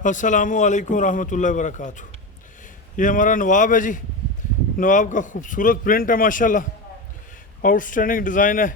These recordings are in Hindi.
अस्सलामुअलैकुम रहमतुल्लाहि वबरकातुहू। ये हमारा नवाब है जी। नवाब का खूबसूरत प्रिंट है माशाल्लाह, आउटस्टैंडिंग डिज़ाइन है।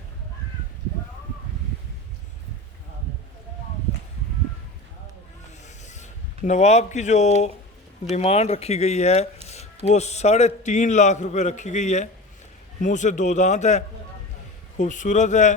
नवाब की जो डिमांड रखी गई है वो 3.5 लाख रुपए रखी गई है। मुंह से दो दांत है, खूबसूरत है,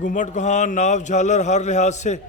घुमट कहान नाव झालर हर लिहाज से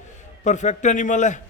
परफेक्ट एनिमल है।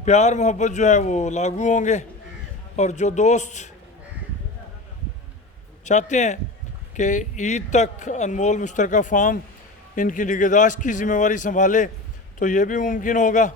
प्यार मोहब्बत जो है वो लागू होंगे। और जो दोस्त चाहते हैं कि ईद तक अनमोल मुश्तरका फार्म इनकी निगहदाश्त की ज़िम्मेवारी संभाले तो ये भी मुमकिन होगा।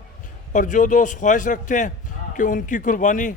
और जो दोस्त ख्वाहिश रखते हैं कि उनकी कुर्बानी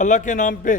अल्लाह के नाम पे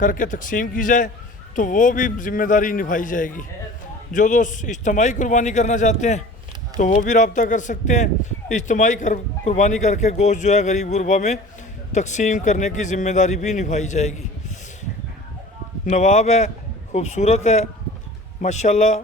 करके तकसीम की जाए तो वो भी ज़िम्मेदारी निभाई जाएगी। जो दोस्त इज्तमाही कुर्बानी करना चाहते हैं तो वो भी रब्ता कर सकते हैं। इज्तमाही कुर्बानी करके गोश्त जो है गरीब गुरबा में तकसीम करने की ज़िम्मेदारी भी निभाई जाएगी। नवाब है, खूबसूरत है माशाल्लाह।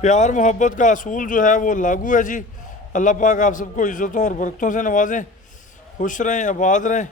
प्यार मोहब्बत का असूल जो है वो लागू है जी। अल्लाह पाक आप सबको इज़्ज़तों और बरकतों से नवाजें, खुश रहें, आबाद रहें।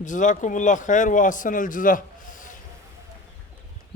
जज़ाकुमुल्लाह खैर व अहसन अल जज़ा।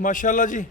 माशाल्लाह जी।